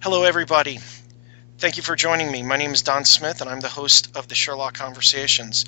Hello, everybody. Thank you for joining me. My name is Don Smith, and I'm the host of the Sherlock Conversations.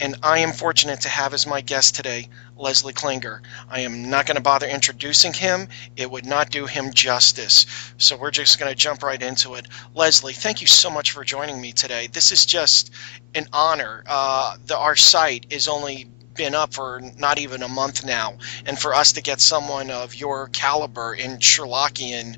And I am fortunate to have as my guest today Leslie Klinger. I am not going to bother introducing him, it would not do him justice. So we're just going to jump right into it. Leslie, thank you so much for joining me today. This is just an honor. Our site is only been up for not even a month now, and for us to get someone of your caliber in Sherlockian,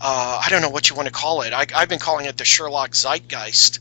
I don't know what you want to call it. I've been calling it the Sherlock zeitgeist.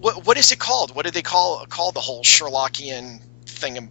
What is it called? What do they call the whole Sherlockian thing?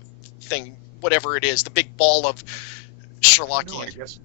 Whatever it is, the big ball of I don't know. I Sherlockian. guess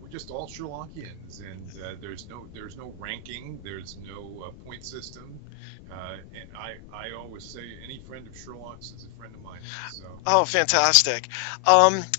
we're just all Sherlockians, and there's no ranking, there's no point system, and I always say any friend of Sherlock's is a friend of mine. So Oh, fantastic.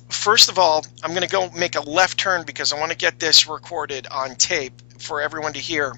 First of all, I'm going to go make a left turn because I want to get this recorded on tape for everyone to hear.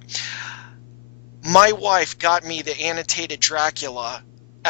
My wife got me the annotated Dracula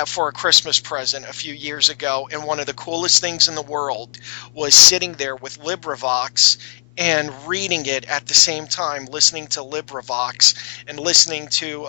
for a Christmas present a few years ago, and one of the coolest things in the world was sitting there with LibriVox and reading it at the same time, listening to LibriVox and listening to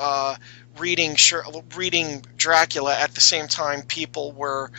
reading Dracula at the same time people were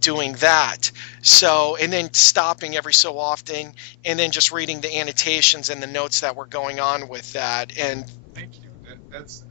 doing that. So, and then stopping every so often, and then just reading the annotations and the notes that were going on with that, and thank you. That's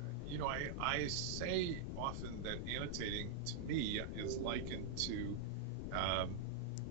I say often that annotating to me is likened to um,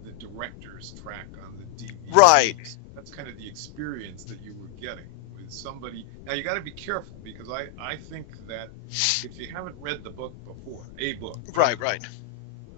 the director's track on the DVD. right. That's kind of the experience that you were getting with somebody. Now you got to be careful because I think that if you haven't read the book before, a book, read a Right, book, right.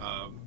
um,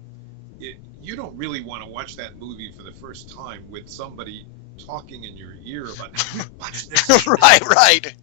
you don't really want to watch that movie for the first time with somebody talking in your ear about watch this. Right, right.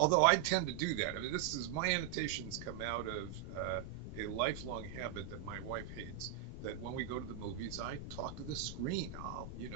Although I tend to do that. I mean, this is my annotations come out of a lifelong habit that my wife hates. That when we go to the movies, I talk to the screen, and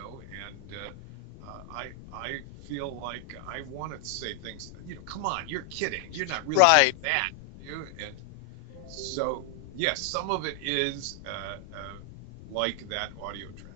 I feel like I want to say things. Come on, you're kidding. You're not really doing Right, that, and so yes, some of it is like that audio track.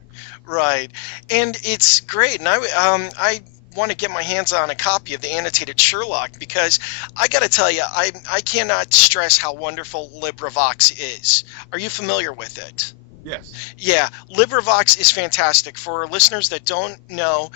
right. And it's great. And I want to get my hands on a copy of the annotated Sherlock because I got to tell you, I cannot stress how wonderful LibriVox is. Are you familiar with it? Yes. Yeah, LibriVox is fantastic. For listeners that don't know,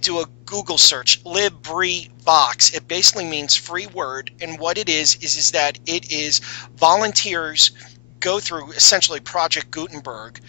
do a Google search, LibriVox. It basically means free word, and what it is that it is volunteers go through essentially Project Gutenberg,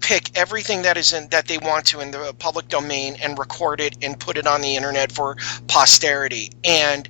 pick everything that they want to in the public domain and record it and put it on the internet for posterity. And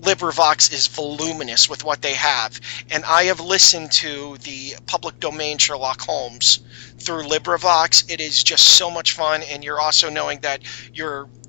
LibriVox is voluminous with what they have. And I have listened to the public domain Sherlock Holmes through LibriVox. It is just so much fun. And you're also knowing that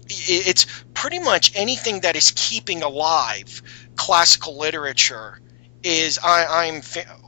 it's pretty much anything that is keeping alive classical literature is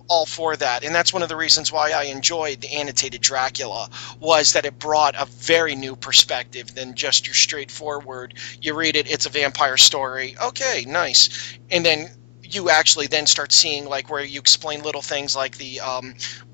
all for that. And that's one of the reasons why I enjoyed the annotated Dracula, was that it brought a very new perspective than just your straightforward, you read it, it's a vampire story, okay, nice. And then you actually then start seeing like where you explain little things like the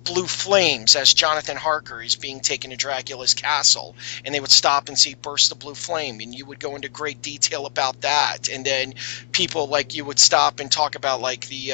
blue flames as Jonathan Harker is being taken to Dracula's castle, and they would stop and see bursts of blue flame, and you would go into great detail about that. And then people like you would stop and talk about like the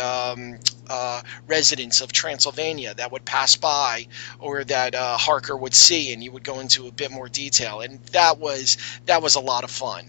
residents of Transylvania that would pass by or that Harker would see, and you would go into a bit more detail, and that was a lot of fun.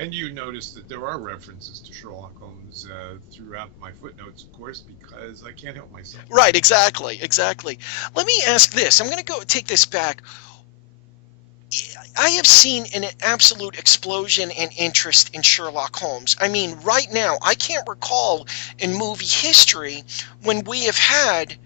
And you notice that there are references to Sherlock Holmes throughout my footnotes, of course, because I can't help myself. Right, exactly, exactly. Let me ask this. I'm going to go take this back. I have seen an absolute explosion in interest in Sherlock Holmes. I mean, right now, I can't recall in movie history when we have had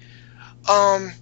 um,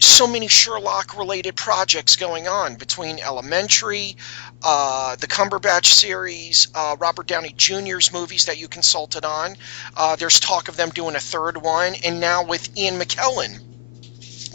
so many Sherlock related projects going on between Elementary, the Cumberbatch series, Robert Downey Jr.'s movies that you consulted on. There's talk of them doing a third one, and now with Ian McKellen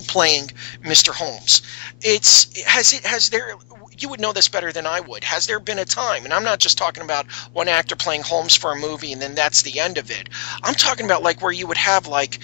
playing Mr. Holmes. Has there, you would know this better than I would. Has there been a time, and I'm not just talking about one actor playing Holmes for a movie and then that's the end of it. I'm talking about like where you would have like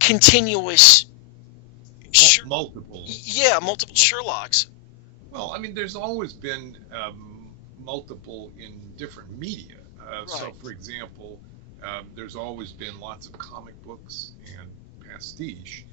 continuous, Multiple. yeah, multiple Sherlocks. Well, I mean, there's always been. multiple in different media. So, Right. for example, there's always been lots of comic books and pastiche.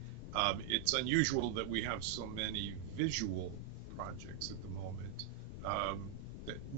It's unusual that we have so many visual projects at the moment.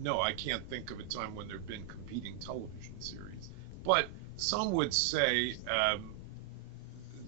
No, I can't think of a time when there have been competing television series. But some would say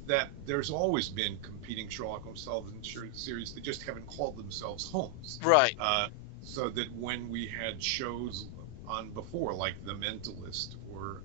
that there's always been competing Sherlock Holmes television series. They just haven't called themselves Holmes. Right. Uh, so that when we had shows on before, like The Mentalist or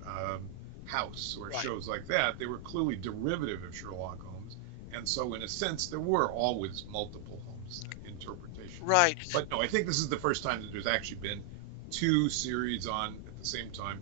House or Right. shows like that, they were clearly derivative of Sherlock Holmes. And so, in a sense, there were always multiple Holmes interpretations. Right. But no, I think this is the first time that there's actually been two series on at the same time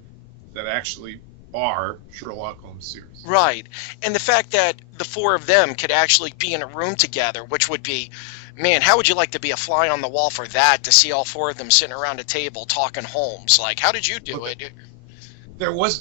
that actually are Sherlock Holmes series. Right. And the fact that the four of them could actually be in a room together, which would be, man, how would you like to be a fly on the wall for that, to see all four of them sitting around a table talking Holmes? Like, how did you do But it?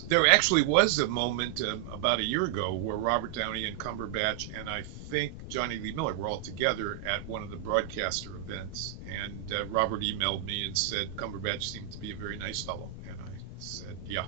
there actually was a moment about a year ago where Robert Downey and Cumberbatch and I think Johnny Lee Miller were all together at one of the broadcaster events, and Robert emailed me and said Cumberbatch seemed to be a very nice fellow, and I said, yeah.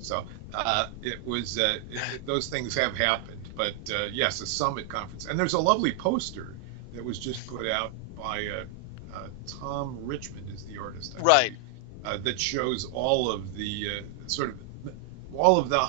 So it was those things have happened, but yes, a summit conference, and there's a lovely poster that was just put out by Tom Richmond is the artist, I Right. believe, that shows all of the sort of all of the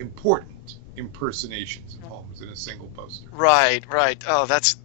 important impersonations of Holmes in a single poster. Right, right. Oh, that's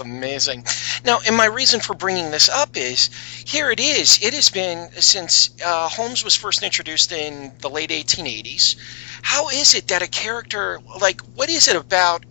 amazing. Now, and my reason for bringing this up is here it is. It has been since Holmes was first introduced in the late 1880s. How is it that a character like what is it about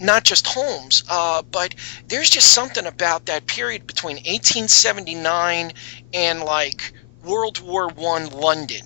not just Holmes, but there's just something about that period between 1879 and like World War I London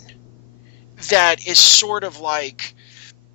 that is sort of like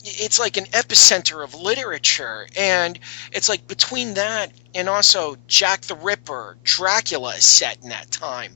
it's like an epicenter of literature, and it's like between that and also Jack the Ripper, Dracula is set in that time.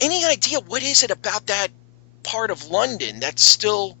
Any idea what is it about that part of London that still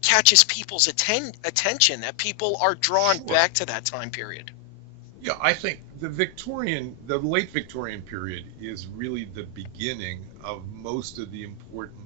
catches people's attention, that people are drawn Sure. back to that time period? Yeah, I think the late Victorian period is really the beginning of most of the important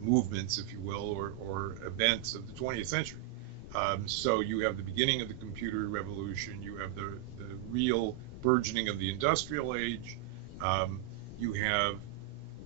movements, if you will, or events of the 20th century. So you have the beginning of the computer revolution, you have the real burgeoning of the industrial age, you have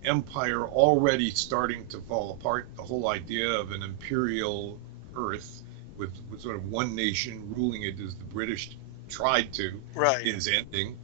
empire already starting to fall apart. The whole idea of an imperial Earth with sort of one nation ruling it as the British tried to Right. is ending.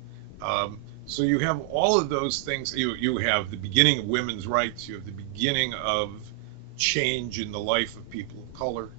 So you have all of those things. You have the beginning of women's rights. You have the beginning of change in the life of people of color.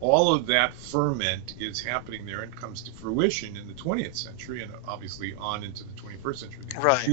All of that ferment is happening there and comes to fruition in the 20th century and obviously on into the 21st century. Right.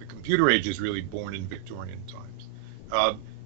The computer age is really born in Victorian times.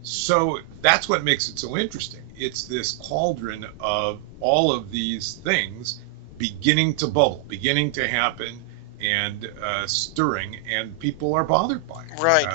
So that's what makes it so interesting. It's this cauldron of all of these things beginning to bubble, beginning to happen, and stirring, and people are bothered by it. Right.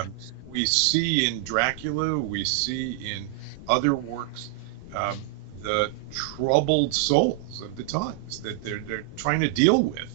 We see in Dracula, we see in other works, um, the troubled souls of the times that they're trying to deal with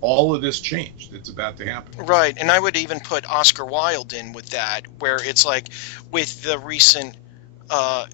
all of this change that's about to happen. Right. And I would even put Oscar Wilde in with that, where it's like with the recent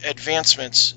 advancements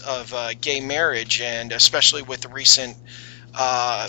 of gay marriage, and especially with the recent uh,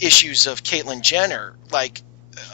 issues of Caitlyn Jenner, like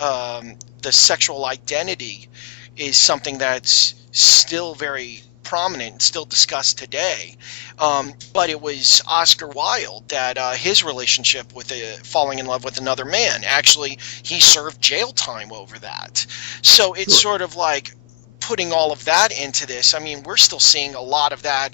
the sexual identity is something that's still very prominent and still discussed today. But it was Oscar Wilde that his relationship with falling in love with another man, actually, he served jail time over that. So it's Sure. sort of like putting all of that into this. I mean, we're still seeing a lot of that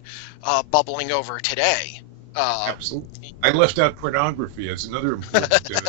bubbling over today. Uh, Absolutely. I left out pornography as another important thing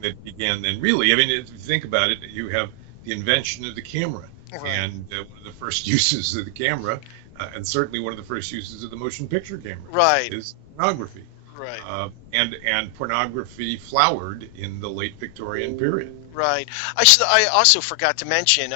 that began then. Really, I mean, if you think about it, you have the invention of the camera, right, and one of the first uses of the camera, and certainly one of the first uses of the motion picture camera, right, is pornography. right. And pornography flowered in the late Victorian period. Right. I also forgot to mention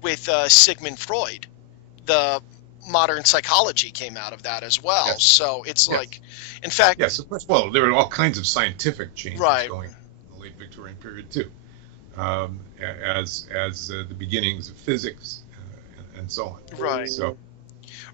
with Sigmund Freud, the modern psychology came out of that as well. Yes, So it's yes, like, in fact, yes. Of course, well, there were all kinds of scientific changes right, going on in the late Victorian period too, as the beginnings of physics and so on. right. So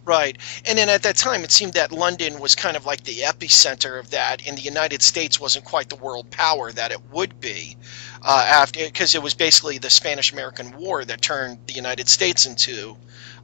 Right. And then at that time, it seemed that London was kind of like the epicenter of that, and the United States wasn't quite the world power that it would be after, because it was basically the Spanish-American War that turned the United States into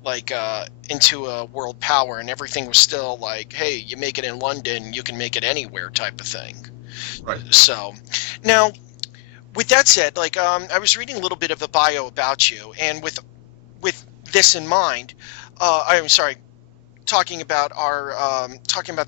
a world power, and everything was still like, hey, you make it in London, you can make it anywhere type of thing. right. So now, with that said, I was reading a little bit of a bio about you, and with this in mind, I'm sorry, talking about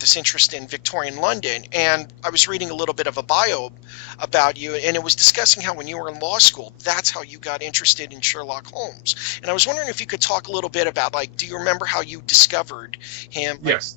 this interest in Victorian London, and I was reading a little bit of a bio about you, and it was discussing how when you were in law school, that's how you got interested in Sherlock Holmes. And I was wondering if you could talk a little bit about, like, do you remember how you discovered him? Like, Yes.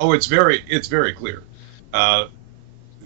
Oh, it's very clear. Uh,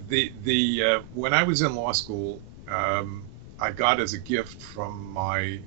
the when I was in law school, I got as a gift from my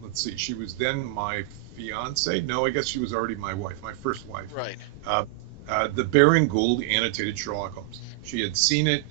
let's see, she was then my fiance. No, I guess she was already my wife, my first wife. right, Uh, the Baring Gould annotated Sherlock Holmes. She had seen it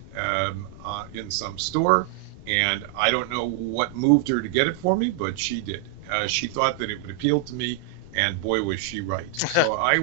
in some store, and I don't know what moved her to get it for me, but she did. She thought that it would appeal to me, and boy, was she right. So I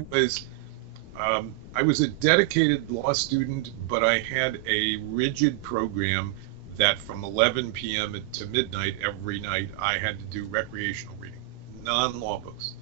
was a dedicated law student, but I had a rigid program that from 11 p.m. to midnight every night I had to do recreational reading, non-law books.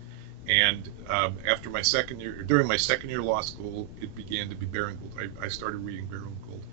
And after my second year, during my second year law school, it began to be Baring Gould. I started reading Baring Gould,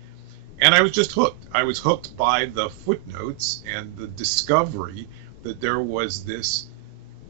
and I was just hooked. I was hooked by the footnotes and the discovery that there was this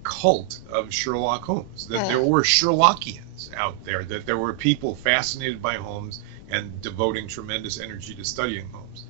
cult of Sherlock Holmes, that there were Sherlockians out there, that there were people fascinated by Holmes and devoting tremendous energy to studying Holmes.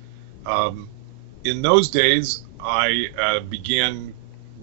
In those days, I began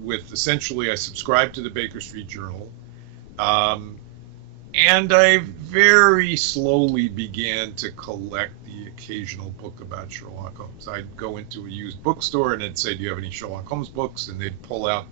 with essentially, I subscribed to the Baker Street Journal, and I very slowly began to collect the occasional book about Sherlock Holmes. I'd go into a used bookstore and I'd say, do you have any Sherlock Holmes books? And they'd pull out,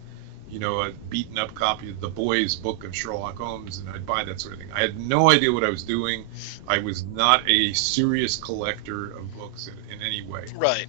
a beaten up copy of the boys' book of Sherlock Holmes, and I'd buy that sort of thing. I had no idea what I was doing. I was not a serious collector of books in any way. right,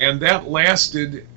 And that lasted,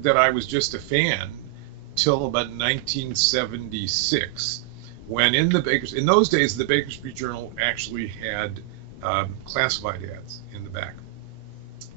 that I was just a fan, till about 1976, when in those days, the Baker Street Journal actually had classified ads in the back.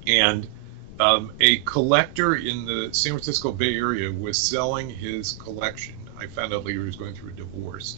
And a collector in the San Francisco Bay Area was selling his collection. I found out later he was going through a divorce.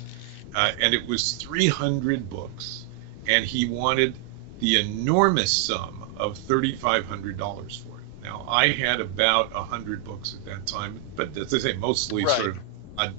And it was 300 books. And he wanted the enormous sum of $3,500 for it. Now, I had about 100 books at that time, but as I say, mostly right. sort of odd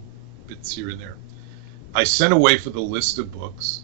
bits here and there. I sent away for the list of books,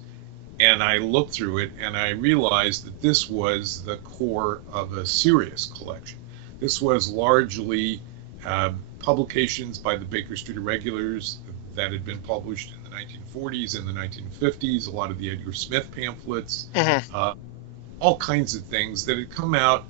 and I looked through it, and I realized that this was the core of a serious collection. This was largely publications by the Baker Street Irregulars that had been published in the 1940s and the 1950s, a lot of the Edgar Smith pamphlets, all kinds of things that had come out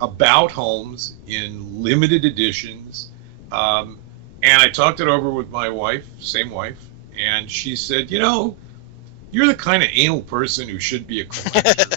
about Holmes in limited editions. And I talked it over with my wife, same wife, and she said, you're the kind of anal person who should be a collector.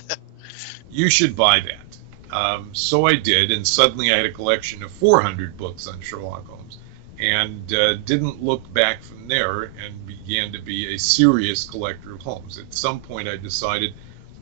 You should buy that. So I did, and suddenly I had a collection of 400 books on Sherlock Holmes, and didn't look back from there, and began to be a serious collector of Holmes. At some point I decided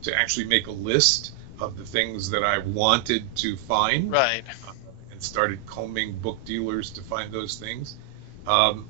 to actually make a list of the things that I wanted to find, Right. And started combing book dealers to find those things. And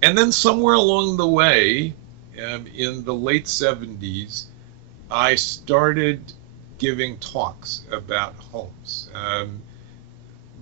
then somewhere along the way, in the late 70s, I started giving talks about Holmes.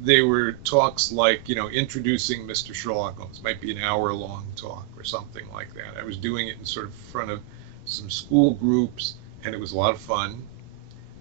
They were talks like, introducing Mr. Sherlock Holmes, might be an hour-long talk or something like that. I was doing it in sort of front of some school groups, and it was a lot of fun.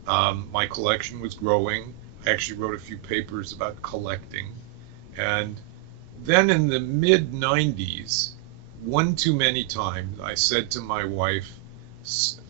My collection was growing. I actually wrote a few papers about collecting. And then in the mid-90s, one too many times, I said to my wife,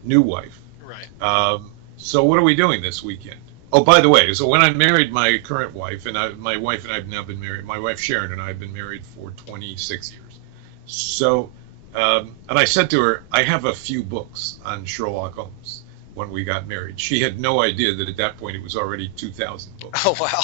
new wife, Right. So what are we doing this weekend? Oh, by the way, so when I married my current wife, and my wife and I have now been married, my wife Sharon and I have been married for 26 years. So, and I said to her, I have a few books on Sherlock Holmes when we got married. She had no idea that at that point it was already 2,000 books. Oh, wow.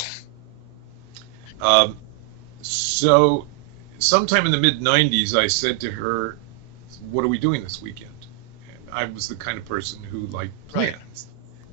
Um, so, sometime in the mid 90s, I said to her, what are we doing this weekend? And I was the kind of person who liked plans.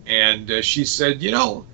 Right. And she said, you know,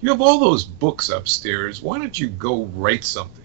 you have all those books upstairs. Why don't you go write something?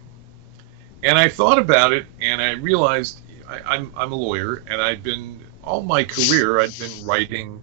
And I thought about it, and I realized I'm a lawyer, and all my career, I've been writing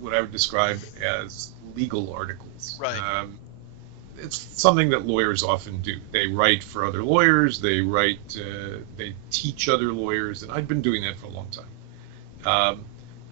what I would describe as legal articles. Right. It's something that lawyers often do. They write for other lawyers, they teach other lawyers, and I've been doing that for a long time.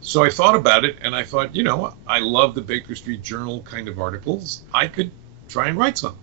So I thought about it, and I thought, you know, I love the Baker Street Journal kind of articles. I could try and write some.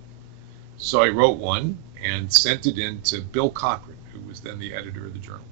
So I wrote one and sent it in to Bill Cochran, who was then the editor of the journal.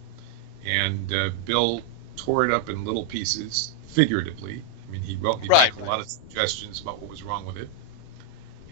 And Bill tore it up in little pieces, figuratively. I mean, he wrote me back a lot of suggestions about what was wrong with it.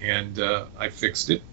And I fixed it,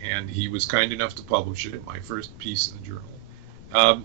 and he was kind enough to publish it, my first piece in the journal.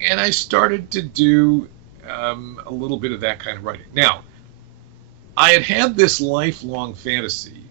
And I started to do a little bit of that kind of writing. Now, I had this lifelong fantasy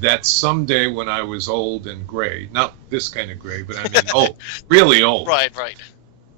that someday when I was old and gray, not this kind of gray, but I mean old, really old. Right.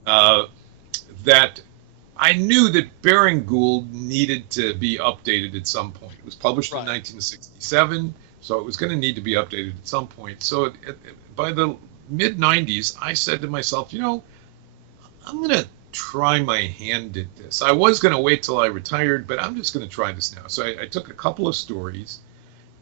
That I knew that Baring Gould needed to be updated at some point. It was published in 1967, so it was going to need to be updated at some point. So by the mid-90s, I said to myself, you know, I'm going to try my hand at this. I was going to wait till I retired, but I'm just going to try this now. So I took a couple of stories,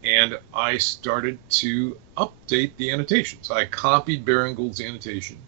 and I started to update the annotations. I copied Baring Gould's annotation,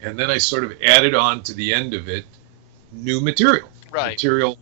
and then I sort of added on to the end of it new material. Right. Material,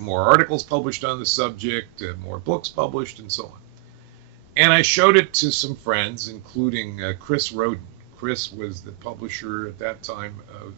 more articles published on the subject, more books published, and so on. And I showed it to some friends, including Chris Roden. Chris was the publisher at that time of,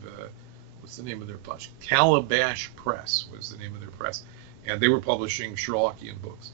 what's the name of their publisher? Calabash Press was the name of their press. And they were publishing Sherlockian books.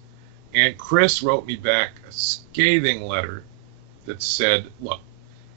And Chris wrote me back a scathing letter that said, look,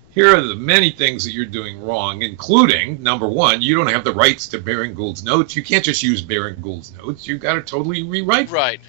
here are the many things that you're doing wrong, including, number one, you don't have the rights to Baring Gould's notes. You can't just use Baring Gould's notes. You've got to totally rewrite them. Right.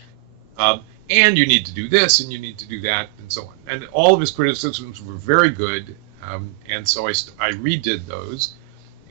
And you need to do this, and you need to do that, and so on. And all of his criticisms were very good, and so I redid those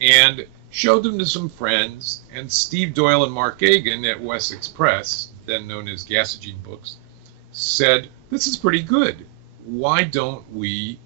and showed them to some friends. And Steve Doyle and Mark Gagan at Wessex Press, then known as Gassagine Books, said, this is pretty good. Why don't we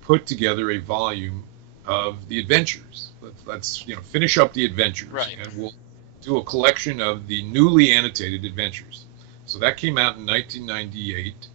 put together a volume of the adventures? Let's finish up the adventures, and we'll do a collection of the newly annotated adventures. So that came out in 1998.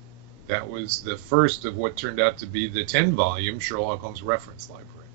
That was the first of what turned out to be the 10-volume Sherlock Holmes Reference Library.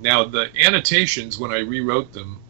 Now, the annotations, when I rewrote them,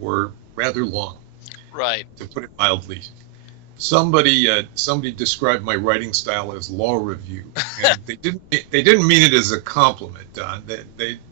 were rather long, to put it mildly. Somebody described my writing style as law review, and they didn't mean it as a compliment, Don.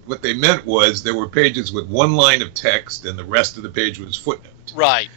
What they meant was there were pages with one line of text, and the rest of the page was footnote. Right.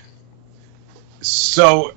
So,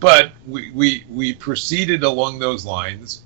but we proceeded along those lines,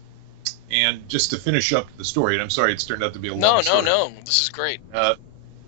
and just to finish up the story, and I'm sorry it's turned out to be a long story. No, this is great.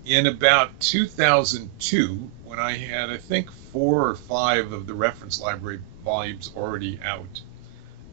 In about 2002, when I had, I think, 4 or 5 of the reference library volumes already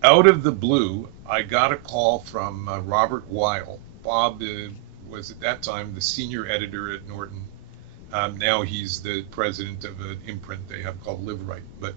out of the blue, I got a call from Robert Weil. Bob was at that time the senior editor at Norton. Now he's the president of an imprint they have called Live Right. But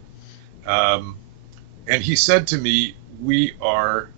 and he said to me, we are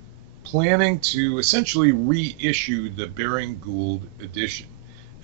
planning to essentially reissue the Baring Gould edition.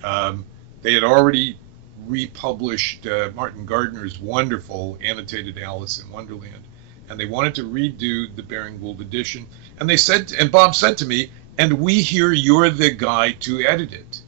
They had already republished Martin Gardner's wonderful annotated Alice in Wonderland, and they wanted to redo the Baring Gould edition. And they said, and Bob said to me, and we hear you're the guy to edit it.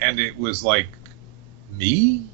And it was like, me?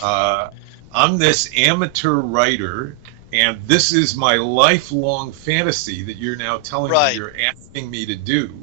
I'm this amateur writer, and this is my lifelong fantasy that you're now telling me you're asking me to do,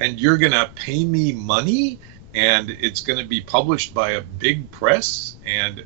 and you're going to pay me money, and it's going to be published by a big press, and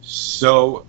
so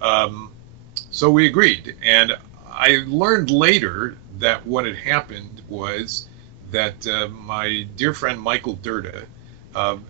we agreed. And I learned later that what had happened was that my dear friend Michael Durda,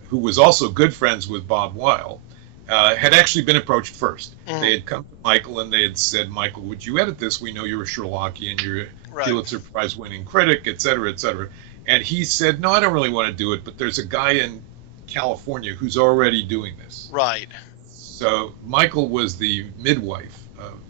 who was also good friends with Bob Weil, had actually been approached first. They had come to Michael and they had said, Michael, would you edit this? We know you're a Sherlockian, you're a Right. Pulitzer Prize winning critic, et cetera, et cetera. And he said, no, I don't really want to do it, but there's a guy in California who's already doing this. Right. So Michael was the midwife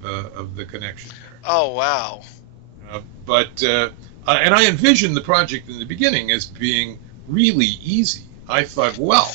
of the connection there. Oh, wow. And I envisioned the project in the beginning as being really easy. I thought, well,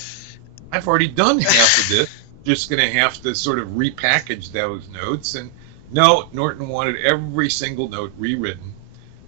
I've already done half of this. Just going to have to sort of repackage those notes. And no, Norton wanted every single note rewritten.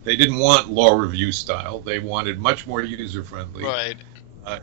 They didn't want law review style. They wanted much more user friendly. Right.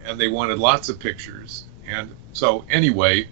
And they wanted lots of pictures. And so anyway,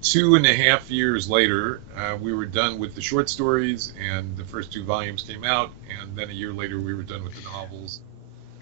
2.5 years later, we were done with the short stories, and the first 2 volumes came out, and then a year later we were done with the novels.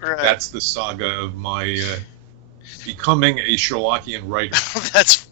Right. That's the saga of my becoming a Sherlockian writer.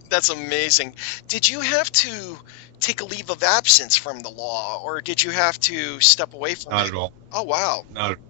That's amazing. Did you have to take a leave of absence from the law, or did you have to step away from Not it? at all. Oh, wow. Not at all.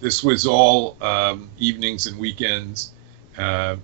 This was all evenings and weekends, and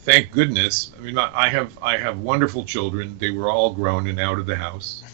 thank goodness. I mean, I have wonderful children. They were all grown and out of the house,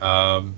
and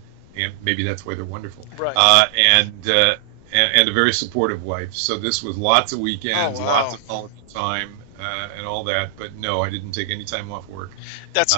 maybe that's why they're wonderful. Right. And a very supportive wife. So this was lots of weekends, Oh, wow. lots of quality time, and all that. But no, I didn't take any time off work. That's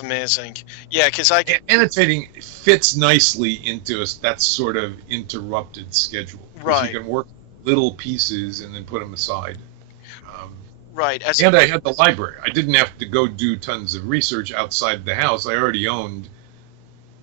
amazing. Yeah, because I Annotating fits nicely into that sort of interrupted schedule. 'Cause Right. You can work little pieces and then put them aside. right. And I had the library. I didn't have to go do tons of research outside the house. I already owned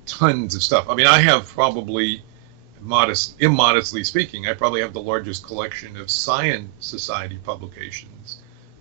tons of stuff. I mean, I have probably, immodestly speaking, I probably have the largest collection of Science Society publications,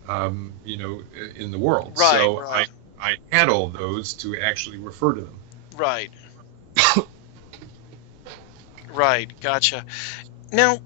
in the world. Right, So right. I had all those to actually refer to them. Right. Right. Gotcha. Now,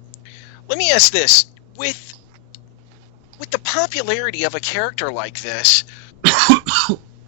let me ask this: with the popularity of a character like this,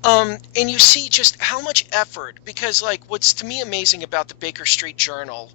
and you see just how much effort, because like what's to me amazing about the Baker Street Journal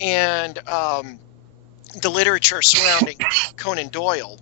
and the literature surrounding Conan Doyle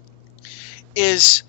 is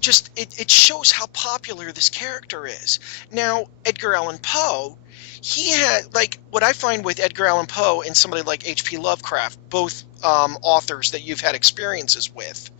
just it shows how popular this character is. Now, Edgar Allan Poe, he had, like, what I find with Edgar Allan Poe and somebody like H.P. Lovecraft, both authors that you've had experiences with.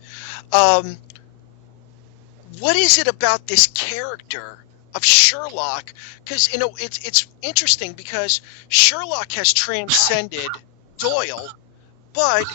What is it about this character of Sherlock? Because it's interesting because Sherlock has transcended Doyle, but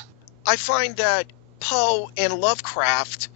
I find that Poe and Lovecraft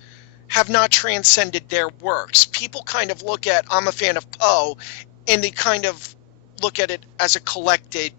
have not transcended their works. People kind of look at, I'm a fan of Poe, and they kind of look at it as a collected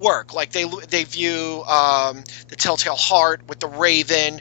work. Like they view the Telltale Heart with the Raven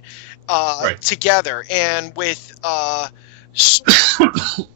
Right. together, and with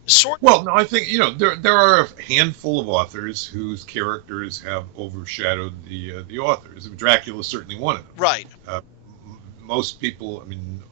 sort. Well, no, I think there are a handful of authors whose characters have overshadowed the authors. Dracula is certainly one of them. Right. Most people, I mean,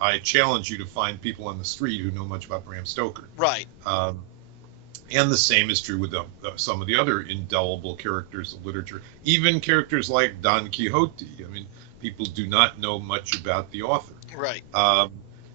I challenge you to find people on the street who know much about Bram Stoker. Right. And the same is true with some of the other indelible characters of literature, even characters like Don Quixote. I mean, people do not know much about the author. Right.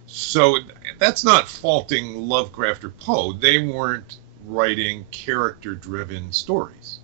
So that's not faulting Lovecraft or Poe. They weren't writing character-driven stories.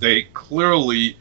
They clearly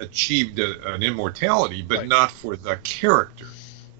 achieved an immortality, but Right. not for the character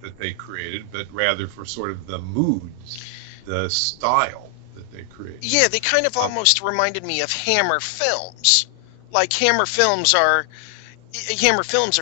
that they created, but rather for sort of the moods, the style that they created. Yeah, they kind of almost reminded me of Hammer films. Like Hammer films are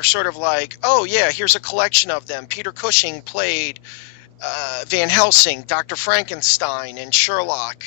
sort of like, oh yeah, here's a collection of them. Peter Cushing played Van Helsing, Dr. Frankenstein, and Sherlock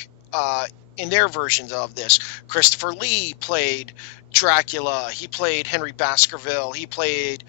in their versions of this. Christopher Lee played Dracula. He played Henry Baskerville. He played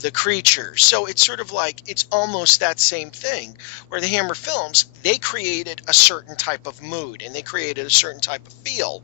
the creature. So it's sort of like, it's almost that same thing, where the Hammer films, they created a certain type of mood and they created a certain type of feel,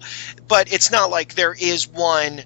but it's not like there is one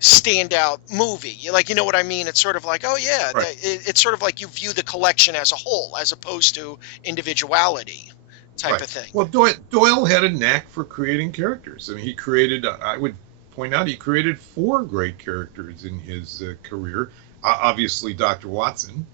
standout movie. Like, you know what I mean? It's sort of like, oh yeah, Right. it's sort of like you view the collection as a whole as opposed to individuality type Right. of thing. Well, Doyle had a knack for creating characters. I mean, he created, I would point out, he created four great characters in his career. Obviously, Dr. Watson.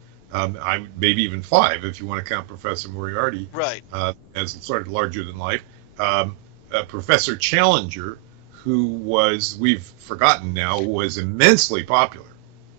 Maybe even five if you want to count Professor Moriarty Right. as sort of larger than life. Professor Challenger, who was, we've forgotten now, was immensely popular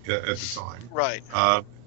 at the time. Right.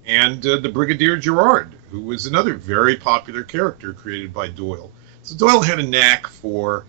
And the Brigadier Gerard, who was another very popular character created by Doyle. So Doyle had a knack for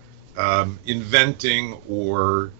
inventing or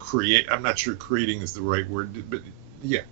create. I'm not sure creating is the right word, but yeah,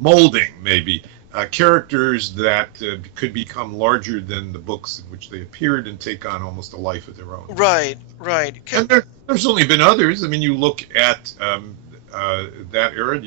molding maybe characters that could become larger than the books in which they appeared and take on almost a life of their own. Right. Right. And there's only been others. I mean, you look at that era.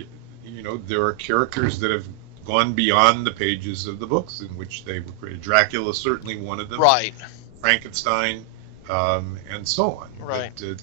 You know, there are characters that have gone beyond the pages of the books in which they were created. Dracula, certainly one of them. Right. Frankenstein, and so on. Right. But,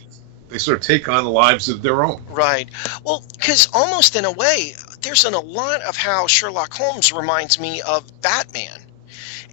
they sort of take on lives of their own. Right. Well, because almost in a way, there's a lot of how Sherlock Holmes reminds me of Batman.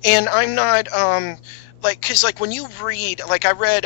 And I'm not, because when you read, I read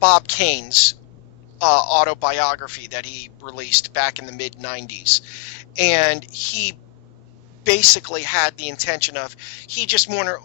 Bob Kane's autobiography that he released back in the mid 90s. And he basically had the intention of, he just wanted to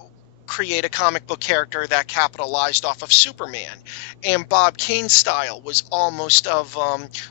create a comic book character that capitalized off of Superman. And Bob Kane's style was almost of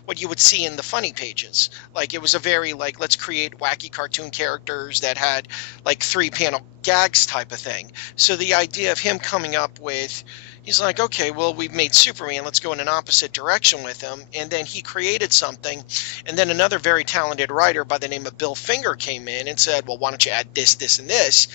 what you would see in the funny pages. It was a very, let's create wacky cartoon characters that had, 3-panel gags type of thing. So the idea of him coming up with, he's like, okay, well, we've made Superman, let's go in an opposite direction with him. And then he created something. And then another very talented writer by the name of Bill Finger came in and said, well, why don't you add this, this, and this?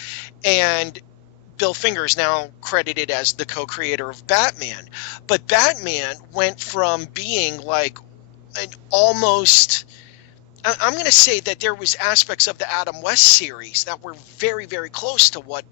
And Bill Finger is now credited as the co-creator of Batman. But Batman went from being an almost, I'm going to say that there was aspects of the Adam West series that were very, very close to what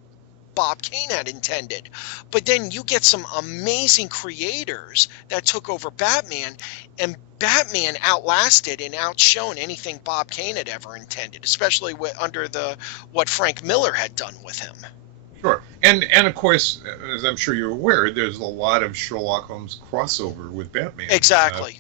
Bob Kane had intended. But then you get some amazing creators that took over Batman, and Batman outlasted and outshone anything Bob Kane had ever intended, especially under what Frank Miller had done with him. Sure. And of course, as I'm sure you're aware, there's a lot of Sherlock Holmes crossover with Batman. Exactly.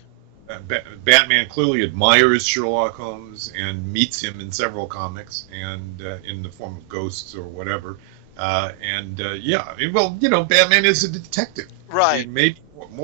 Batman clearly admires Sherlock Holmes and meets him in several comics and in the form of ghosts or whatever. Batman is a detective. Right.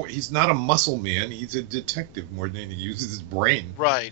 He's not a muscle man. He's a detective more than anything. He uses his brain. Right.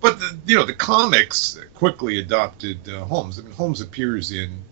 But the comics quickly adopted Holmes. I mean, Holmes appears in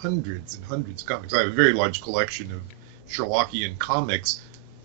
hundreds and hundreds of comics. I have a very large collection of Sherlockian comics,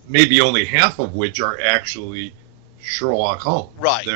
maybe only half of which are actually Sherlock Holmes. Right.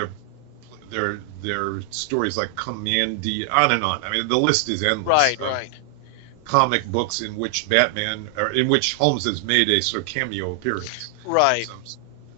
They're stories like Commandy, on and on. I mean, the list is endless. Right. Right. Comic books in which in which Holmes has made a sort of cameo appearance. Right.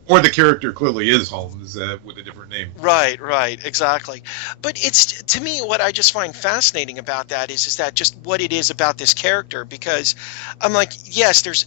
Or the character clearly is Holmes with a different name. Right, exactly. But it's, to me, what I just find fascinating about that is that just what it is about this character, because I'm like, yes, there's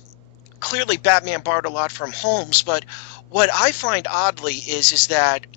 clearly Batman borrowed a lot from Holmes, but what I find oddly is that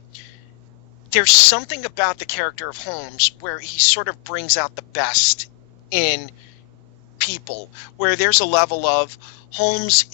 there's something about the character of Holmes where he sort of brings out the best in people, where there's a level of Holmes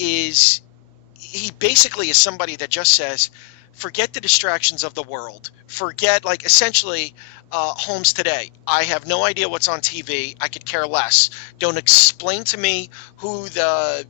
he basically is somebody that just says, forget the distractions of the world. Forget, essentially, Holmes today. I have no idea what's on TV. I could care less. Don't explain to me who the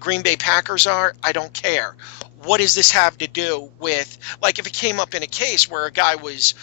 Green Bay Packers are. I don't care. What does this have to do with, if it came up in a case where a guy was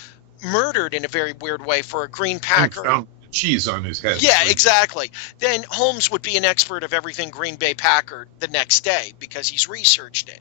murdered in a very weird way for a Green Packer. Found cheese on his head. Yeah, exactly. Then Holmes would be an expert of everything Green Bay Packer the next day because he's researched it.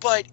But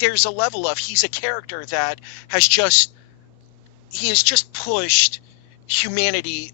there's a level of, he's a character that has just pushed humanity,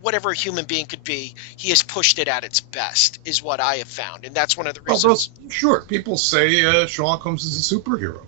whatever a human being could be, he has pushed it at its best, is what I have found. And that's one of the reasons. Well, sure. People say Sherlock Holmes is a superhero,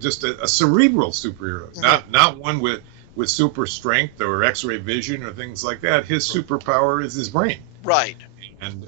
just a cerebral superhero, not one with super strength or X-ray vision or things like that. His superpower is his brain. Right. And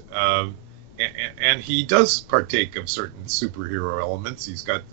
he does partake of certain superhero elements. He's got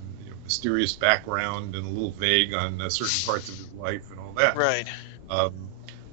mysterious background and a little vague on certain parts of his life and all that. Right.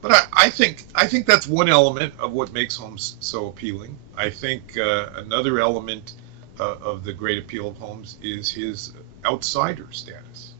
But I think that's one element of what makes Holmes so appealing. I think another element of the great appeal of Holmes is his outsider status.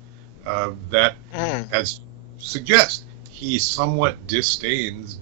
That, Mm, as suggests, he disdains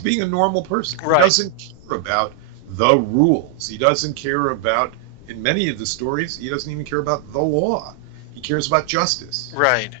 being a normal person. He right, doesn't care about the rules. He doesn't care about, in many of the stories, he doesn't even care about the law. He cares about justice. right,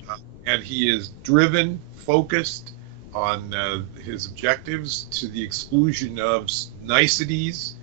And he is driven, focused on his objectives to the exclusion of niceties.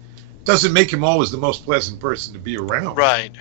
Doesn't make him always the most pleasant person to be around. right.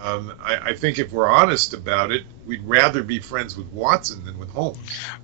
I think if we're honest about it, we'd rather be friends with Watson than with Holmes.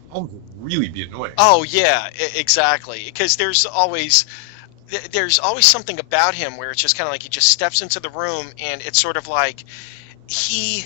Holmes would really be annoying. Oh yeah, exactly. Because there's always something about him where it's just kind of like he just steps into the room, and it's sort of like he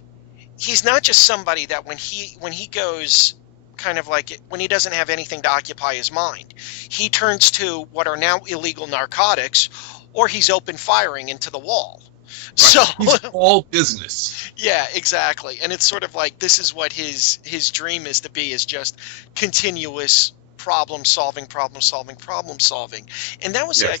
he's not just somebody that when he goes kind of like when he doesn't have anything to occupy his mind, he turns to what are now illegal narcotics, or he's open firing into the wall. Right. So He's all business. yeah, exactly. And it's sort of like this is what his dream is to be, is just continuous problem solving, problem solving, problem solving. And that was Yes.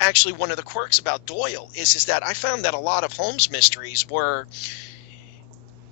actually one of the quirks about Doyle is that I found that a lot of Holmes mysteries were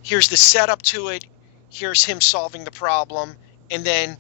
here's the setup to it, here's him solving the problem, and then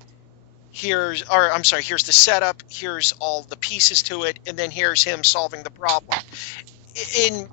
here's the setup, here's all the pieces to it, and then here's him solving the problem. In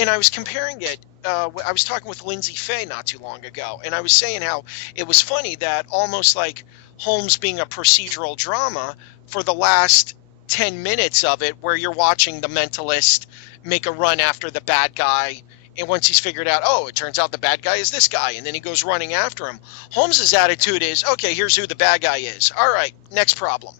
and I was comparing it. I was talking with Lindsay Fay not too long ago, and I was saying how it was funny that almost like Holmes being a procedural drama for the last 10 minutes of it, where you're watching the mentalist make a run after the bad guy. And once he's figured out, oh, it turns out the bad guy is this guy, and then he goes running after him. Holmes's attitude is, okay, here's who the bad guy is. All right, next problem.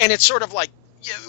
And it's sort of like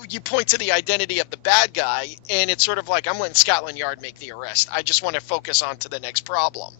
you point to the identity of the bad guy, and it's sort of like I'm letting Scotland Yard make the arrest. I just want to focus on to the next problem.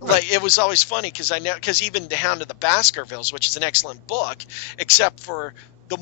Right. Like it was always funny because even The Hound of the Baskervilles, which is an excellent book, except for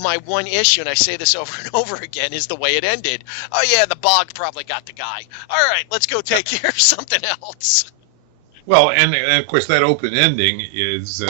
my one issue, and I say this over and over again, is the way it ended. Oh yeah, the bog probably got the guy. All right, let's go take care of something else. Well, and of course that open ending is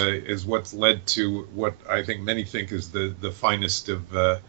what's led to what I think many think is the finest of the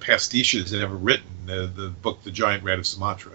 pastiches ever written, the book The Giant Rat of Sumatra,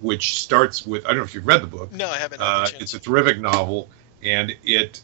which starts with, I don't know if you've read the book. No, I haven't had the chance. It's a terrific novel, and it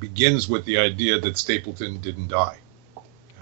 begins with the idea that Stapleton didn't die,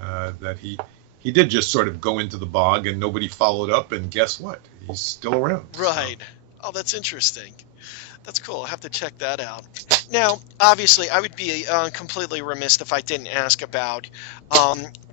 that he did just sort of go into the bog and nobody followed up, and guess what? He's still around. Right. Oh, that's interesting. That's cool. I'll have to check that out. Now, obviously, I would be completely remiss if I didn't ask about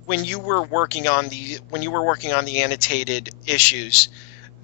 when you were working on the annotated issues.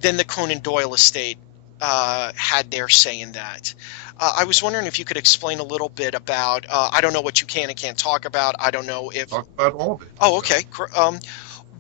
Then the Conan Doyle estate had their say in that. I was wondering if you could explain a little bit about. I don't know what you can and can't talk about. I don't know if. Talk about all of it. Oh, okay.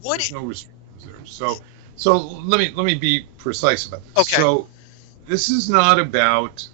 What? There's no restrictions there. So let me be precise about this. Okay. So this is not about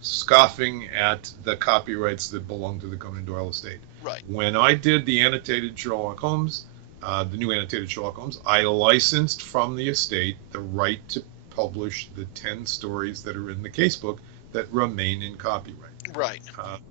scoffing at the copyrights that belong to the Conan Doyle estate. Right. When I did the annotated Sherlock Holmes, the new annotated Sherlock Holmes, I licensed from the estate the right to publish the 10 stories that are in the casebook that remain in copyright. Right.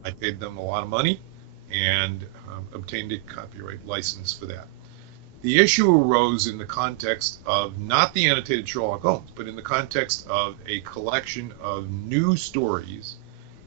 I paid them a lot of money and obtained a copyright license for that. The issue arose in the context of not the annotated Sherlock Holmes, but in the context of a collection of new stories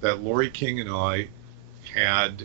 that Laurie King and I had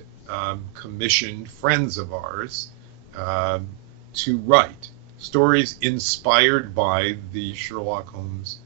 commissioned friends of ours to write, stories inspired by the Sherlock Holmes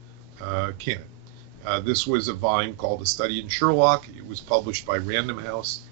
canon. This was a volume called A Study in Sherlock. It was published by Random House.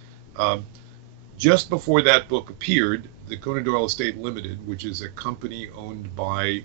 Just before that book appeared, the Conan Doyle Estate Limited, which is a company owned by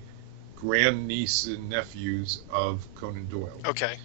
grandniece and nephews of Conan Doyle, Okay.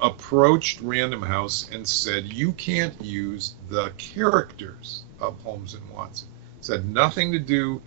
approached Random House and said, you can't use the characters of Holmes and Watson. It had nothing to do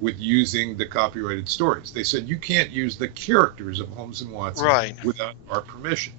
with using the copyrighted stories. They said, you can't use the characters of Holmes and Watson Right. without our permission.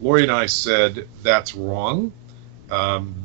Laurie and I said, that's wrong.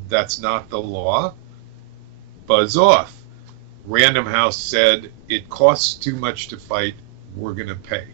That's not the law. Buzz off. Random House said, it costs too much to fight, we're going to pay.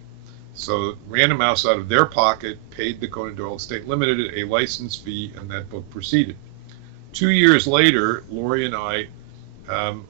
So Random House, out of their pocket, paid the Conan Doyle Estate Limited a license fee, and that book proceeded. 2 years later, Laurie and I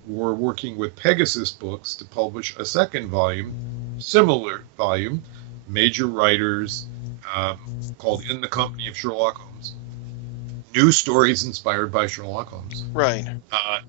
were working with Pegasus Books to publish a second volume similar volume, major writers, um, called In the Company of Sherlock Holmes, new stories inspired by Sherlock Holmes. Right.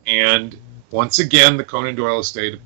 And once again, the Conan Doyle Estate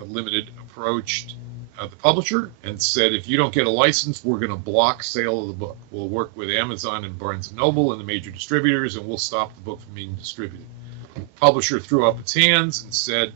Limited approached the publisher and said, if you don't get a license, we're going to block sale of the book. We'll work with Amazon and Barnes and Noble and the major distributors, and we'll stop the book from being distributed. The publisher threw up its hands and said,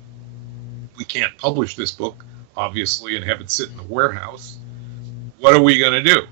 we can't publish this book, obviously, and have it sit in the warehouse. What are we going to do?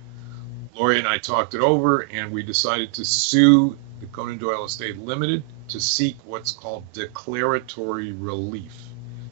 Lori and I talked it over, and we decided to sue the Conan Doyle Estate Limited to seek what's called declaratory relief.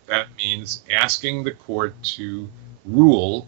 That means asking the court to rule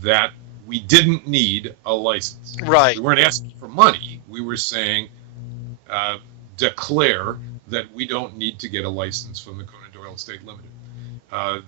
that we didn't need a license. Right. We weren't asking for money. We were saying, declare that we don't need to get a license from the Conan Doyle Estate Limited.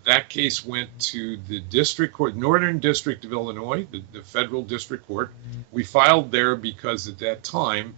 That case went to the district court, Northern District of Illinois, the federal district court. We filed there because at that time,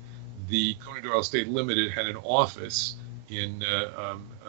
the Conan Doyle Estate Limited had an office in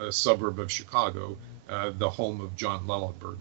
a suburb of Chicago, the home of John Lellenberg.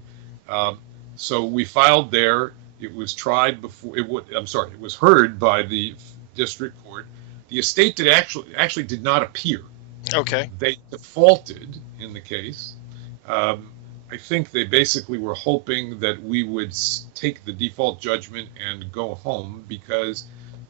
So we filed there. It was tried before. It was heard by the district court. The estate did not appear. Okay. They defaulted in the case. I think they basically were hoping that we would take the default judgment and go home because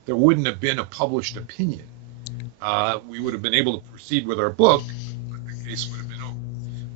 there wouldn't have been a published opinion. We would have been able to proceed with our book, but the case would have been over.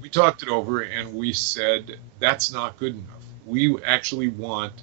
We talked it over and we said, that's not good enough. We actually want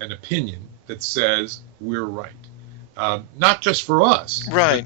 an opinion that says we're right. Not just for us, Right.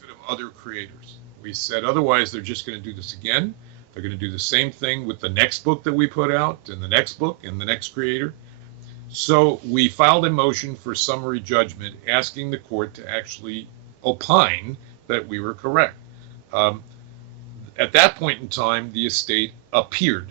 but for other creators. We said, otherwise they're just going to do this again. They're going to do the same thing with the next book that we put out, and the next book, and the next creator. So we filed a motion for summary judgment asking the court to actually opine that we were correct. At that point in time, the estate appeared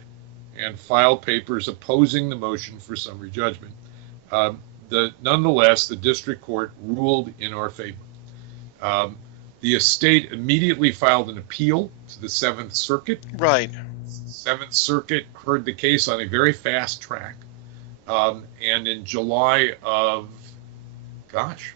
and filed papers opposing the motion for summary judgment. Nonetheless, the district court ruled in our favor. The estate immediately filed an appeal to the Seventh Circuit. Right. Seventh Circuit heard the case on a very fast track. And in July of,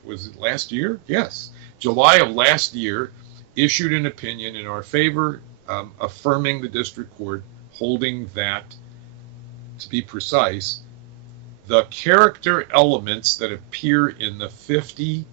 was it last year? Yes. July of last year, issued an opinion in our favor, affirming the district court, holding that, to be precise, the character elements that appear in the 50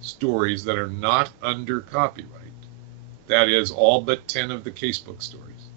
stories that are not under copyright, that is, all but 10 of the casebook stories,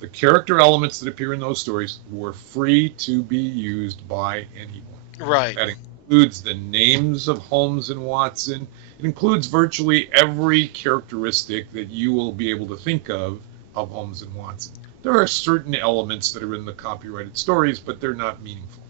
the character elements that appear in those stories were free to be used by anyone. Right. That includes the names of Holmes and Watson. It includes virtually every characteristic that you will be able to think of Holmes and Watson. There are certain elements that are in the copyrighted stories, but they're not meaningful.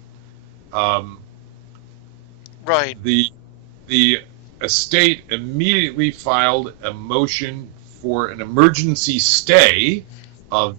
Right. The estate immediately filed a motion for an emergency stay of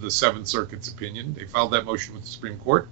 the Seventh Circuit's opinion. They filed that motion with the Supreme Court.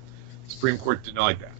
The Supreme Court denied that.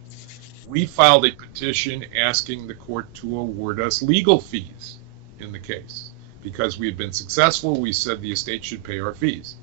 We filed a petition asking the court to award us legal fees in the case. Because we had been successful, we said the estate should pay our fees.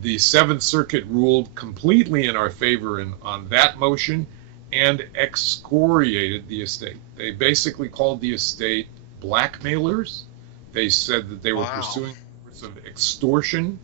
The Seventh Circuit ruled completely in our favor on that motion and excoriated the estate. They basically called the estate blackmailers. They said that they were pursuing efforts of extortion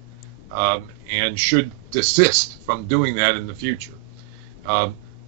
and should desist from doing that in the future.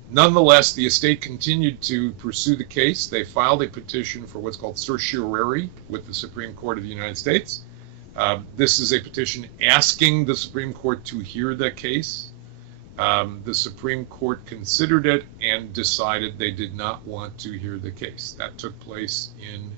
Nonetheless, the estate continued to pursue the case. They filed a petition for what's called certiorari with the Supreme Court of the United States. This is a petition asking the Supreme Court to hear the case. The Supreme Court considered it and decided they did not want to hear the case. That took place in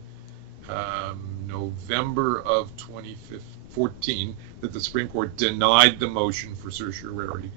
November of 2014, that the Supreme Court denied the motion for certiorari,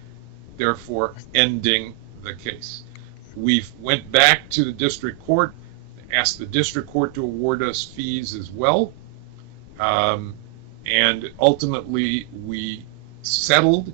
therefore ending the case. We went back to the district court, asked the district court to award us fees as well, and ultimately we settled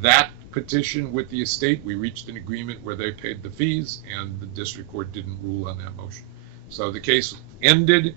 that petition with the estate. We reached an agreement where they paid the fees, and the district court didn't rule on that motion. So the case ended.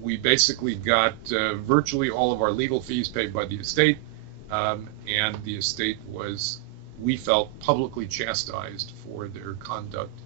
We basically got virtually all of our legal fees paid by the estate, and the estate was we felt, publicly chastised for their conduct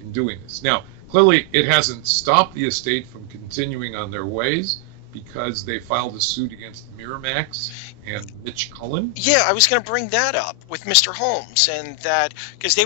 in doing this. Now, clearly, it hasn't stopped the estate from continuing on their ways because they filed a suit against Miramax and Mitch Cullen. Yeah, I was going to bring that up with Mr. Holmes, and that because they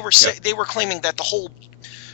were claiming that the whole,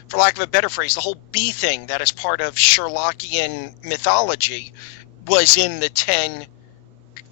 for lack of a better phrase, the whole bee thing that is part of Sherlockian mythology was in the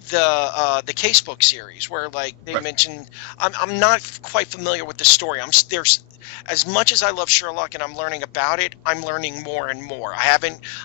the casebook series, where like they Right. mentioned. I'm not quite familiar with the story. There's as much as I love Sherlock and I'm learning about it, I'm learning more and more. I'm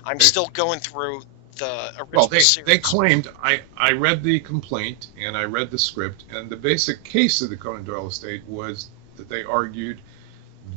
Okay. still going through the Well, original they series. claimed, I read the complaint and I read the script, and the basic case of the Conan Doyle estate was that they argued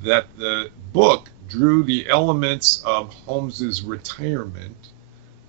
that the book drew the elements of Holmes's retirement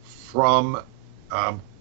from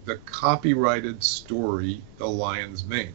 the copyrighted story, The Lion's Mane.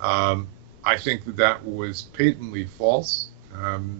Um, I think that that was patently false.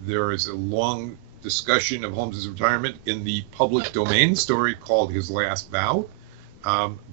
There is a long discussion of Holmes's retirement in the public domain story called His Last Vow,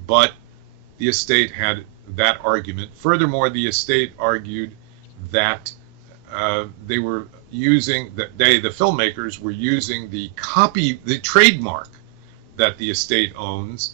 but the estate had that argument. Furthermore, the estate argued that they were using that the filmmakers were using the trademark that the estate owns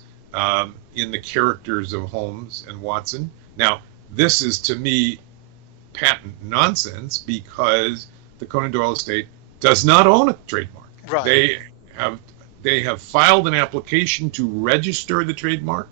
in the characters of Holmes and Watson. Now, this is to me patent nonsense because the Conan Doyle estate does not own a trademark. Right. They have filed an application to register the trademark.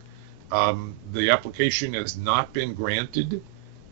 The application has not been granted,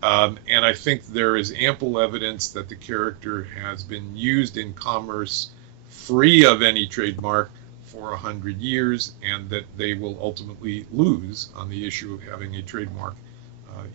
and I think there is ample evidence that the character has been used in commerce free of any trademark for 100 years, and that they will ultimately lose on the issue of having a trademark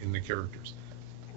in the characters.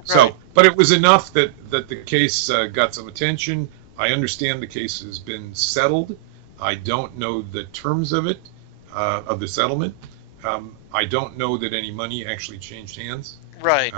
So, Right. but it was enough that the case got some attention. I understand the case has been settled. I don't know the terms of it, of the settlement. I don't know that any money actually changed hands. Right.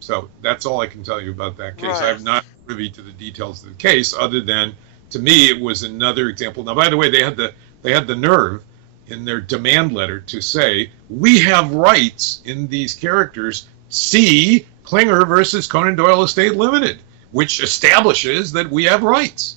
So that's all I can tell you about that case. Right. I'm not privy to the details of the case, other than to me it was another example. Now, by the way, they had the nerve in their demand letter to say we have rights in these characters. See Klinger versus Conan Doyle Estate Limited, which establishes that we have rights.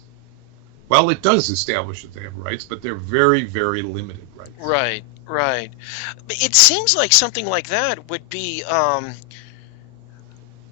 Well, it does establish that they have rights, but they're very, very limited rights. Right. Right. But it seems like something like that would be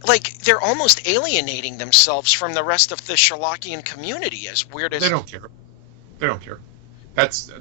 like they're almost alienating themselves from the rest of the Sherlockian community, as weird as. They don't care. They don't care.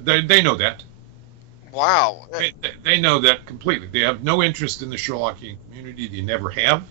They know that. Wow. They know that completely. They have no interest in the Sherlockian community. They never have.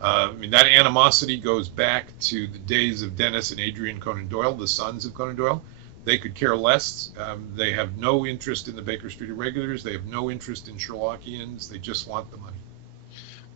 I mean, that animosity goes back to the days of Dennis and Adrian Conan Doyle, the sons of Conan Doyle. They could care less. They have no interest in the Baker Street Irregulars. They have no interest in Sherlockians. They just want the money.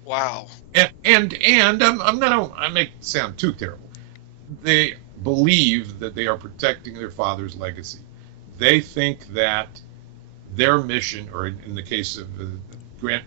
Wow. And I'm not. I make it sound too terrible. They believe that they are protecting their father's legacy. They think that their mission, or in the case of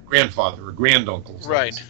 grandfather or granduncle's Right. legacy,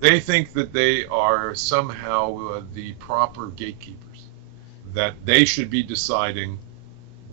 they think that they are somehow the proper gatekeepers, that they should be deciding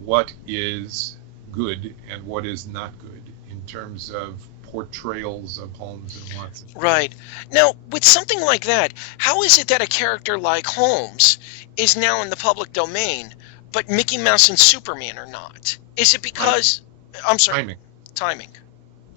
what is good and what is not good in terms of portrayals of Holmes and Watson. Right. Now, with something like that, how is it that a character like Holmes is now in the public domain, but Mickey Mouse and Superman are not? Is it because I'm sorry, Timing. timing?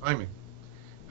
Timing.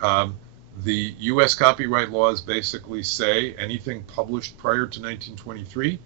Um, the U.S. copyright laws basically say anything published prior to 1923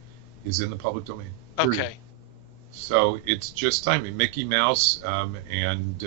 is in the public domain. Period. Okay. So it's just timing. Mickey Mouse and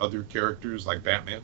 other characters like Batman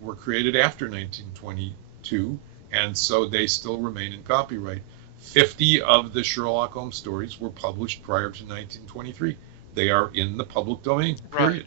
were created after 1922, and so they still remain in copyright. 50 of the Sherlock Holmes stories were published prior to 1923. They are in the public domain. Period.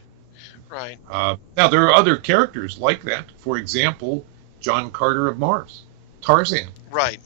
Right. Now there are other characters like that. For example, John Carter of Mars, Tarzan. Right.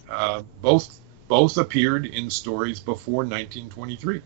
Both appeared in stories before 1923.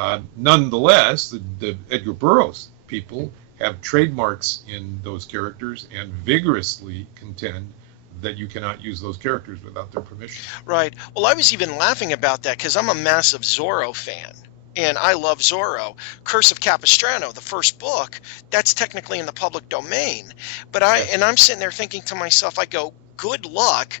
Nonetheless, the Edgar Burroughs people have trademarks in those characters and vigorously contend that you cannot use those characters without their permission. Right. Well, I was even laughing about that because I'm a massive Zorro fan. And I love Zorro. Curse of Capistrano, the first book, that's technically in the public domain. But I'm sitting there thinking to myself, I go, good luck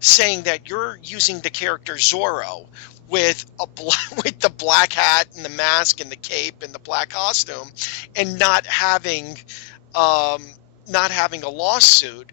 saying that you're using the character Zorro with with the black hat and the mask and the cape and the black costume, and um, not having a lawsuit.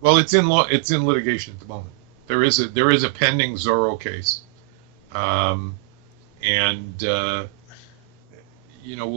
Well, it's in litigation at the moment. There is a pending Zorro case, um, and we'll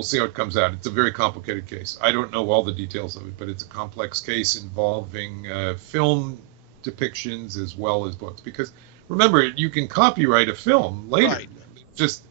see how it comes out. It's a very complicated case. I don't know all the details of it, but it's a complex case involving film depictions as well as books. Because remember, you can copyright a film later, Right. just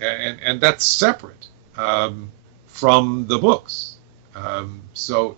and that's separate from the books. So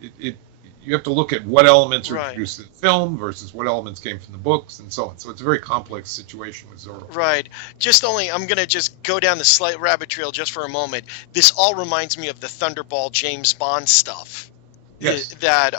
it you have to look at what elements are Right. introduced in the film versus what elements came from the books and so on. So it's a very complex situation with Zorro. Right. I'm going to just go down the slight rabbit trail just for a moment. This all reminds me of the Thunderball James Bond stuff. Yes. That,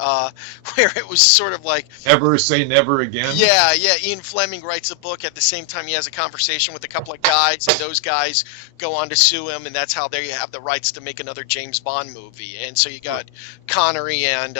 where it was sort of like, Never say never again. yeah, Ian Fleming writes a book at the same time he has a conversation with a couple of guys, and those guys go on to sue him, and that's how they have the rights to make another James Bond movie. And so you got Connery and,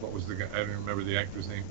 What was the guy? I don't remember the actor's name.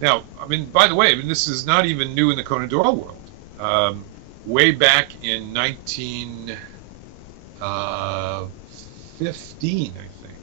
Now, I mean, by the way, this is not even new in the Conan Doyle world. Way back in 1915, I think,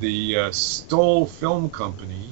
the Stoll Film Company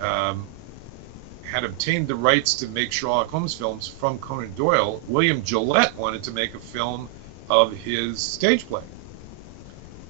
had obtained the rights to make Sherlock Holmes films from Conan Doyle. William Gillette wanted to make a film of his stage play,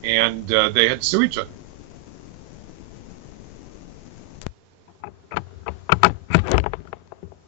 and they had to sue each other.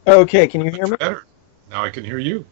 Okay, can you hear me? Better. Now I can hear you.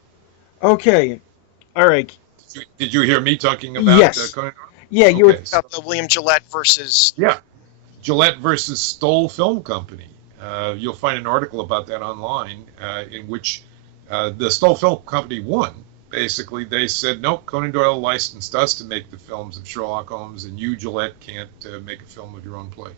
Okay, all right. Did you hear me talking about Yes. Conan Doyle? Yeah, you were. Okay, so- about the William Gillette versus. Yeah, Gillette versus Stoll Film Company. You'll find an article about that online in which the Stoll Film Company won. Basically, they said, nope, Conan Doyle licensed us to make the films of Sherlock Holmes, and you, Gillette, can't make a film of your own play.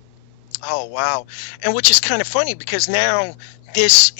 Oh, wow. And which is kind of funny because now this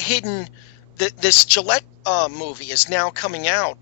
this Gillette movie is now coming out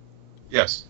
Yes.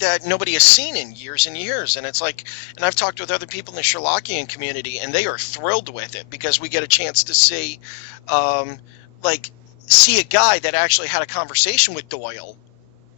that nobody has seen in years and years. And it's like, and I've talked with other people in the Sherlockian community, and they are thrilled with it because we get a chance to see, see a guy that actually had a conversation with Doyle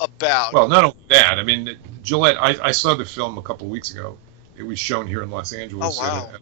about. Well, not only that, I mean, Gillette, I saw the film a couple of weeks ago. It was shown here in Los Angeles Oh, wow. at an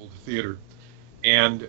old theater. And,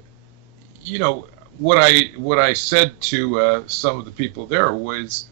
what I said to some of the people there was,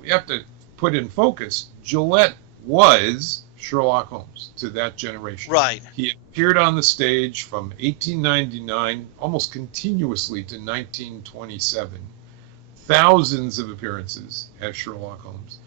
we have to put in focus, Gillette was Sherlock Holmes to that generation. Right. He appeared on the stage from 1899 almost continuously to 1927. Thousands of appearances as Sherlock Holmes.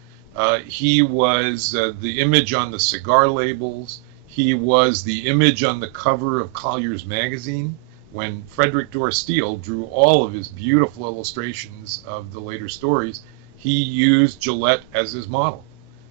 He was the image on the cigar labels. He was the image on the cover of Collier's magazine when Frederick Dorr Steele drew all of his beautiful illustrations of the later stories. He used Gillette as his model.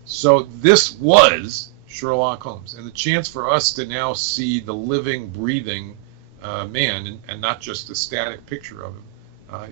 So this was Sherlock Holmes. And the chance for us to now see the living, breathing man and not just a static picture of him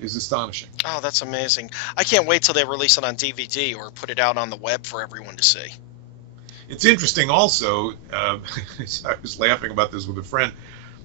is astonishing. Oh, that's amazing. I can't wait till they release it on DVD or put it out on the web for everyone to see. It's interesting also, I was laughing about this with a friend,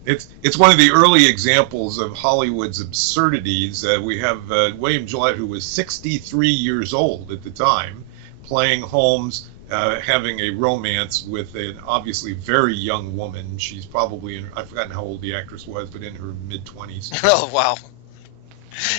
it's one of the early examples of Hollywood's absurdities. We have William Gillette, who was 63 years old at the time, playing Holmes, having a romance with an obviously very young woman. She's probably, I've forgotten how old the actress was, but in her mid-20s. Oh, wow.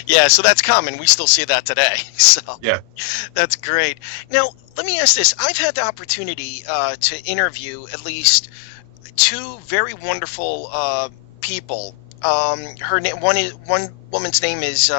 Yeah, so that's common. We still see that today. So Yeah. that's great. Now, let me ask this. I've had the opportunity to interview at least two very wonderful people. One woman's name is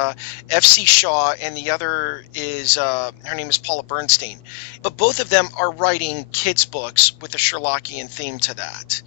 F.C. Shaw, and the other is her name is Paula Bernstein. But both of them are writing kids' books with a Sherlockian theme to that.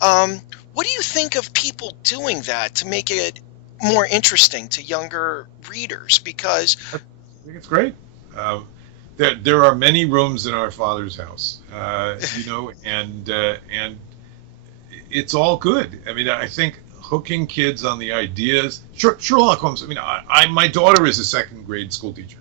What do you think of people doing that to make it more interesting to younger readers? Because I think it's great. There are many rooms in our Father's house, and it's all good. I mean, I think hooking kids on the ideas. Sherlock Holmes. I mean, my daughter is a second grade school teacher,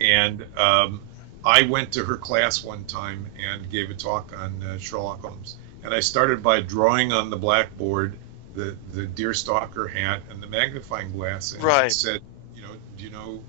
and I went to her class one time and gave a talk on Sherlock Holmes. and I started by drawing on the blackboard the deerstalker hat and the magnifying glass, and Right. said, do you know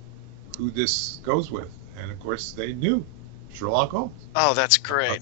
who this goes with? And of course, they knew Sherlock Holmes. Oh, that's Uh, great.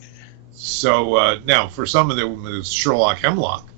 so now, for some of them, it was Sherlock Hemlock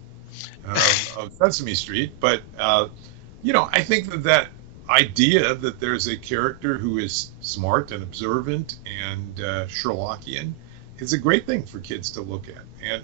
of Sesame Street, but I think that idea that there's a character who is smart and observant and Sherlockian is a great thing for kids to look at. And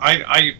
I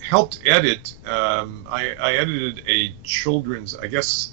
helped edit. I edited a children's, I guess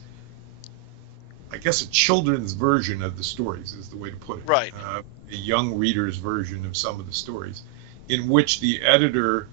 a children's version of the stories is the way to put it. Right. A young reader's version of some of the stories, in which the editor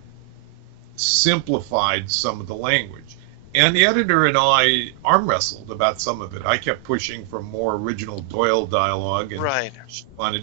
simplified some of the language. And the editor and I arm wrestled about some of it. I kept pushing for more original Doyle dialogue, and Right.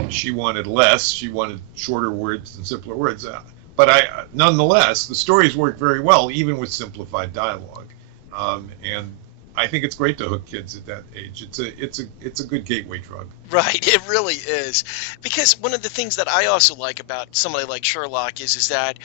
she wanted less. She wanted shorter words and simpler words. But nonetheless, the stories work very well, even with simplified dialogue. And I think it's great to hook kids at that age. It's a good gateway drug. Right, it really is. Because one of the things that I also like about somebody like Sherlock is that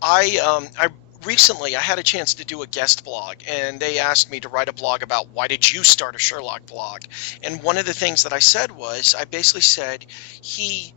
I recently I had a chance to do a guest blog, and they asked me to write a blog about why did you start a Sherlock blog? And one of the things that I said was I basically said he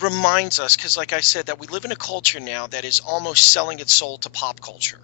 reminds us, because like I said, that we live in a culture now that is almost selling its soul to pop culture.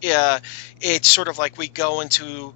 Yeah, it's sort of like we go into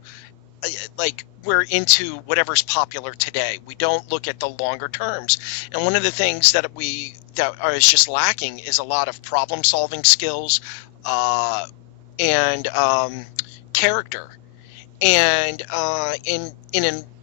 like we're into whatever's popular today. We don't look at the longer terms. And one of the things is just lacking is a lot of problem solving skills, and character. And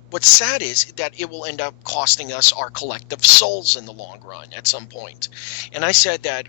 what's sad is that it will end up costing us our collective souls in the long run at some point. And I said that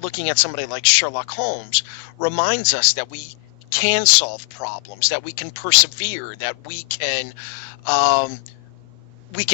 looking at somebody like Sherlock Holmes reminds us that we can solve problems, that we can persevere, that we can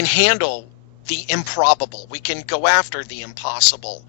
handle the improbable, we can go after the impossible,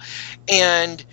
and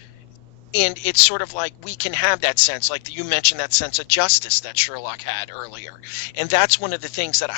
it's sort of like we can have that sense, like you mentioned, that sense of justice that Sherlock had earlier, and that's one of the things that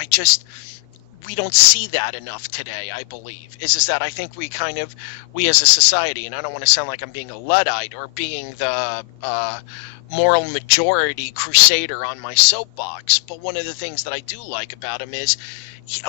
we don't see that enough today, I believe, is that I think we as a society, and I don't want to sound like I'm being a Luddite or being the moral majority crusader on my soapbox, but one of the things that I do like about him is,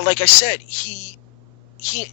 like I said, he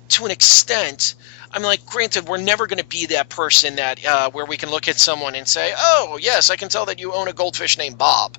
to an extent, I'm like, granted, we're never going to be that person that where we can look at someone and say, oh, yes, I can tell that you own a goldfish named Bob,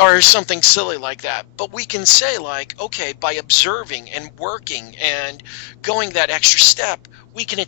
or something silly like that. But we can say, like, okay, by observing and working and going that extra step, we can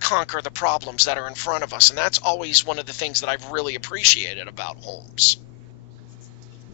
conquer the problems that are in front of us. And that's always one of the things that I've really appreciated about Holmes.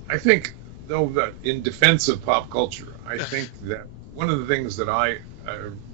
I think, though, that in defense of pop culture, I think that one of the things that I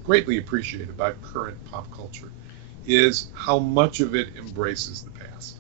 greatly appreciate about current pop culture is how much of it embraces the past.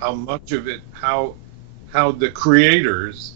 How much of it, how the creators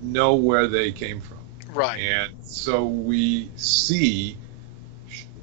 know where they came from. Right. And so we see,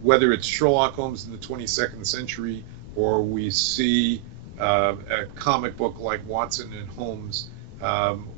whether it's Sherlock Holmes in the 22nd century, or we see a comic book like Watson and Holmes,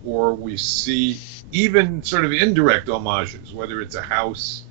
or we see even sort of indirect homages, whether it's a house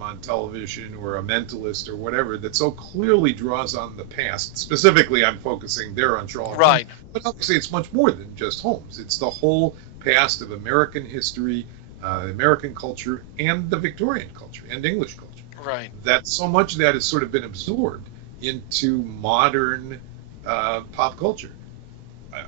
on television or a mentalist or whatever, that so clearly draws on the past. Specifically, I'm focusing there on Sherlock Right. Holmes. But obviously, it's much more than just Holmes. It's the whole past of American history, American culture, and the Victorian culture, and English culture. Right. That so much of that has sort of been absorbed into modern pop culture.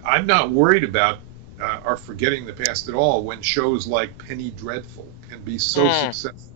I'm not worried about our forgetting the past at all when shows like Penny Dreadful can be so successful.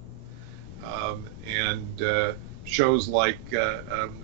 And shows like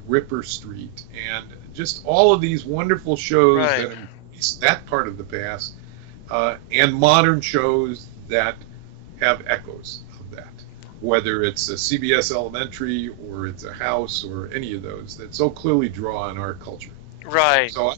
Ripper Street, and just all of these wonderful shows that embrace that part of the past, and modern shows that have echoes of that, whether it's a CBS Elementary or it's a House or any of those that so clearly draw on our culture. Right. So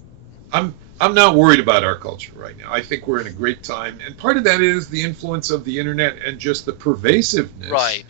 I'm not worried about our culture right now. I think we're in a great time, and part of that is the influence of the internet and just the pervasiveness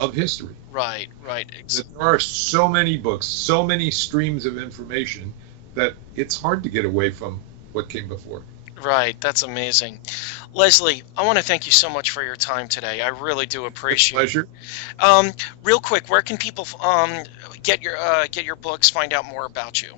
of history. Right. That there are so many books, so many streams of information, that it's hard to get away from what came before. Right. That's amazing. Leslie, I want to thank you so much for your time today. I really do My appreciate it. pleasure. Real quick, where can people get your books, find out more about you?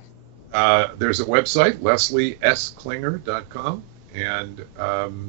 There's a website, lesliesklinger.com, and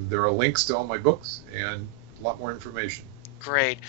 there are links to all my books and a lot more information. Great.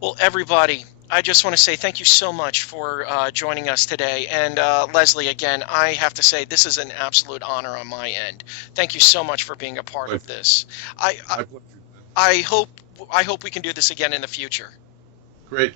Well, everybody, I just want to say thank you so much for joining us today. And Leslie, again, I have to say this is an absolute honor on my end. Thank you so much for being a part of Pleasure. this. I I, My pleasure. I hope I hope we can do this again in the future. Great.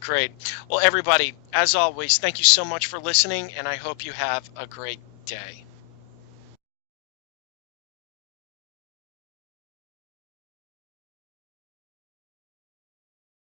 Great. Well, everybody, as always, thank you so much for listening, and I hope you have a great day.